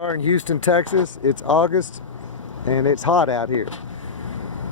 We're in Houston, Texas. It's August and it's hot out here.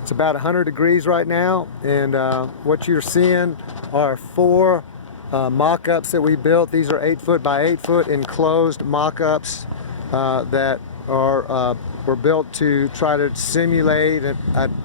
It's about 100 degrees right now, and what you're seeing are four mock-ups that we built. These are 8 foot by 8 foot enclosed mock-ups that were built to try to simulate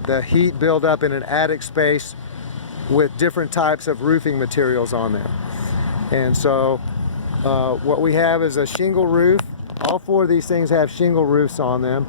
the heat buildup in an attic space with different types of roofing materials on there. And so what we have is a shingle roof. All four of these things have shingle roofs on them,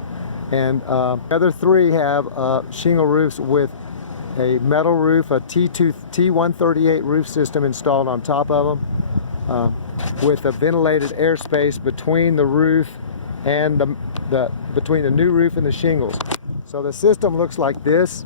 and the other three have shingle roofs with a metal roof, a T138 roof system installed on top of them, with a ventilated airspace between the roof and between the new roof and the shingles. So the system looks like this.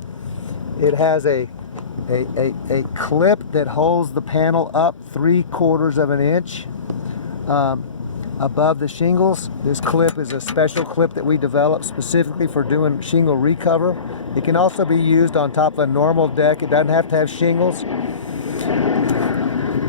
It has a clip that holds the panel up 3/4 of an inch above the shingles. This clip is a special clip that we developed specifically for doing shingle recover. It can also be used on top of a normal deck. It doesn't have to have shingles.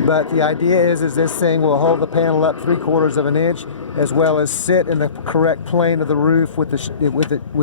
But the idea is this thing will hold the panel up 3/4 of an inch, as well as sit in the correct plane of the roof with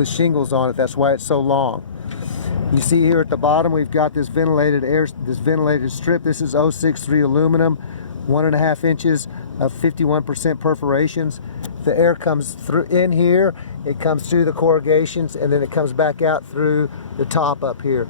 shingles on it. That's why it's so long. You see here at the bottom, we've got this ventilated strip. This is 063 aluminum, 1.5 inches of 51% perforations. The air comes through in here, it comes through the corrugations, and then it comes back out through the top up here.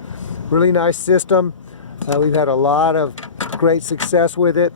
Really nice system. We've had a lot of great success with it.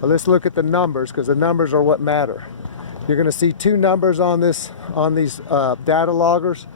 Well, let's look at the numbers, because the numbers are what matter. You're going to see two numbers on these data loggers.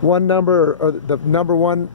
One number, or the number one,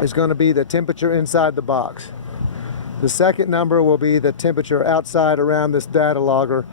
is going to be the temperature inside the box. The second number will be the temperature outside around this data logger,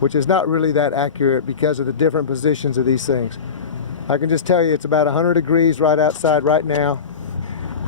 which is not really that accurate because of the different positions of these things. I can just tell you it's about 100 degrees right outside right now.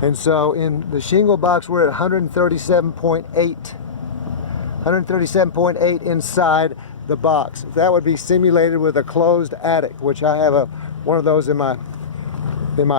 And so in the shingle box, we're at 137.8 inside the box. That would be simulated with a closed attic, which I have one of those in my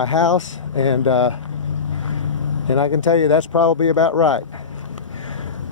house, and I can tell you that's probably about right.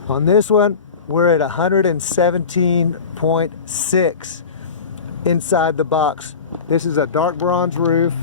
On this one, we're at 117.6 inside the box. This is a dark bronze roof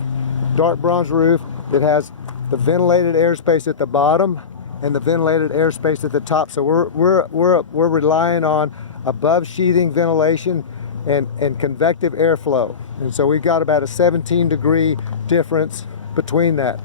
that has the ventilated airspace at the bottom and the ventilated airspace at the top. So we're relying on above sheathing ventilation and convective airflow. And so we've got about a 17-degree difference between that.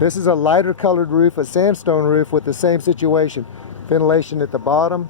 This is a lighter colored roof, a sandstone roof with the same situation. Ventilation at the bottom,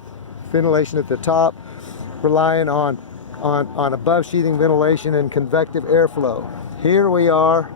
ventilation at the top, relying on above sheathing ventilation and convective airflow. Here we are,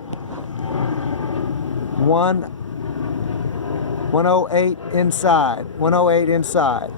108 inside, 108 inside.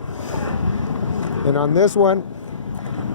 And on this one,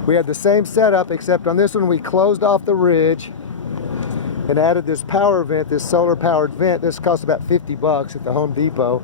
we had the same setup, except on this one we closed off the ridge and added this power vent, this solar powered vent. This cost about 50 bucks at the Home Depot.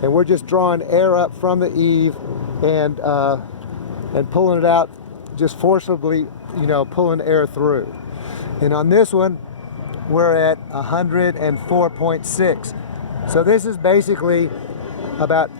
And we're just drawing air up from the eave and pulling it out, just forcibly, pulling air through. And on this one, we're at 104.6. So this is basically about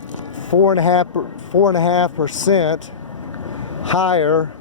4.5% higher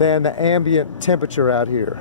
than the ambient temperature out here,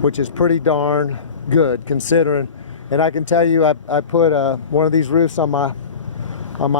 which is pretty darn good considering. And I can tell you, I put one of these roofs on my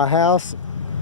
house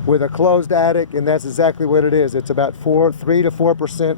with a closed attic, and that's exactly what it is. It's about 3 to 4%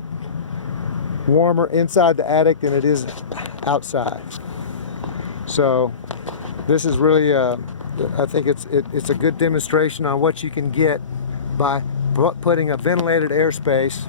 warmer inside the attic than it is outside. So this is really, I think it's a good demonstration on what you can get by putting a ventilated airspace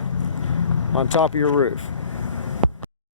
on top of your roof.